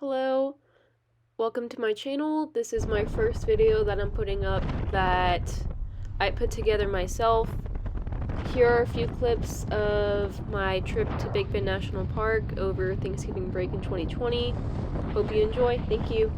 Hello, welcome to my channel. This is my first video that I'm putting up that I put together myself. Here are a few clips of my trip to Big Bend National Park over Thanksgiving break in 2020. Hope you enjoy. Thank you.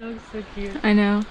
That looks so cute. I know.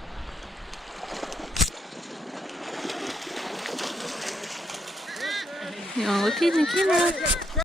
You wanna look in the camera?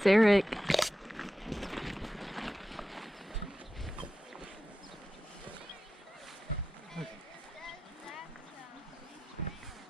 It's Eric.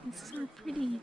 It's so pretty.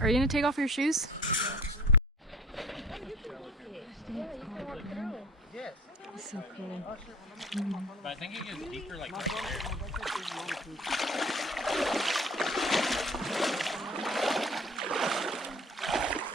Are you gonna take off your shoes? It's so cool. But I think it gets deeper like right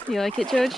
You like it, Judge?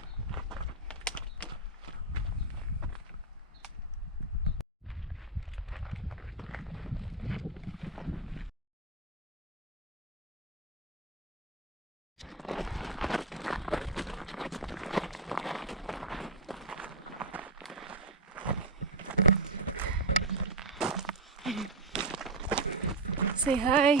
Say hi.